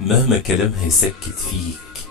مهما كلامها يسكت فيك،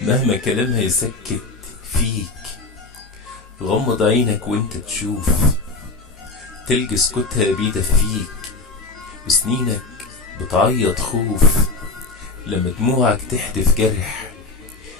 مهما كلامها يسكت فيك، غمض عينك وانت تشوف، تلقى سكوتها بيدفيك، وسنينك بتعيط خوف. لما دموعك تحدف جرح،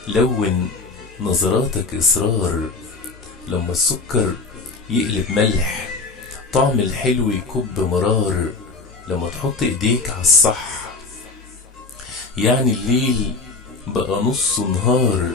لون نظراتك إصرار. لما السكر يقلب ملح، طعم الحلو يكب مرار. لما تحط ايديك عالصح، يعني الليل بقى نص نهار.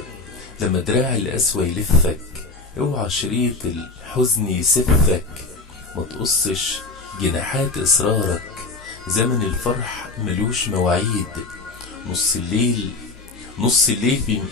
لما دراع القسوة يلفك، اوعى شريط الحزن يسفك. ما تقصش جناحات إصرارك، زمن الفرح ملوش مواعيد. نص الليل نص الليل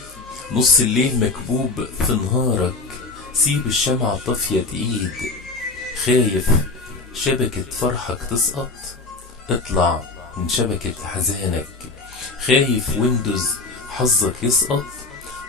نص الليل مكبوب في نهارك. سيب الشمعة طافية تقيد، خايف شبكة فرحك تسقط، اطلع من شبكة حزانك. خايف ويندوز حظك يسقط،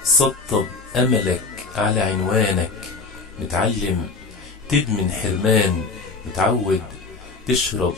سطب أملك على عنوانك. متعلم تدمن حرمان، متعود تشرب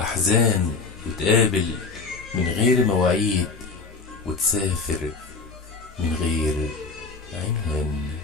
أحزان، وتقابل من غير مواعيد، وتسافر من غير عنوان.